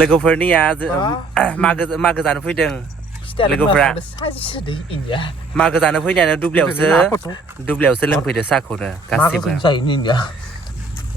लोगोफोरनिया मागो जानो फैदों लोगोफोरा मागो जानो फैनायानो दुब्लियावसो लोंफैदो साहाखौनो गासिबो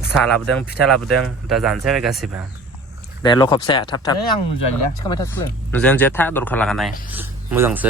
साहा लाबोदों फिथा लाबोदों दा जानोसै आरो गासिबो दे लखब साया थाब नुजानो जे था दरखार लागानाय मोजांसो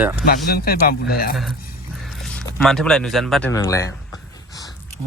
मानोथोलाय नुजानो बादों नोंलाय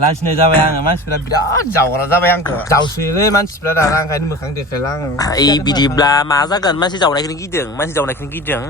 लाजिनाय जाबाय आङो मानसिफ्रा बिराद जावग्रा जाबाय आंखौ जावसोयोलै मानसिफ्रा दाना ओंखायनो मोखां देखायला आङो बिदिब्ला मा जागोन मानसि जावनायखौनो गिदों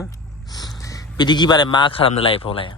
बिदि गिबालाय मा खालामनो लाइफआवलाय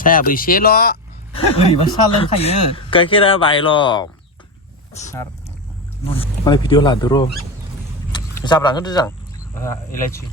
सायाबो एसेल' ओरैबा साहा लोंखायो गाइखेरा बायल' माने भिडिअ लादो र' जाब्रां होदो जां इलाइचि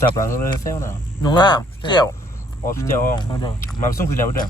जाब्रां होनो सायाव ना नङा फिथायाव फिथायाव माबा संख्रि लाबोदों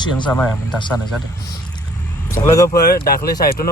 सिगां जानो हायामोन दासो जानाय जादों लोगोफोर दाख्लै साइटन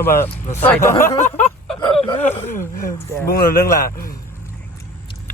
बुंनो रोंला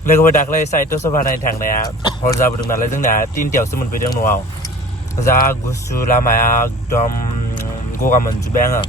लोगोफोर दाख्लै साइट सभा नायनो थांनाया हर जाबोदों नालाय जोंना 3थायावसो मोनफैदों न'आव जा गुसु लामाया एकदम गगा मोनजोब्बाय आङो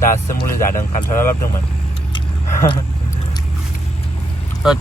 दासो मुलि जादों खान्थाला लाबोदोंमोन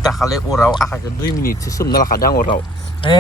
दाखालि अराव आखाइखौ 2 मिनिटसो सोमना लाखादों आं अराव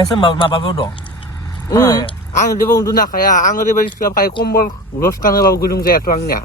सोमबाबो माबाबो दं आं जेबो उन्दुनो हाखाया आं ओरैबायदि खालामखायो कम्बल लस गानोबाबो गुदुं जायाथ' आंनिया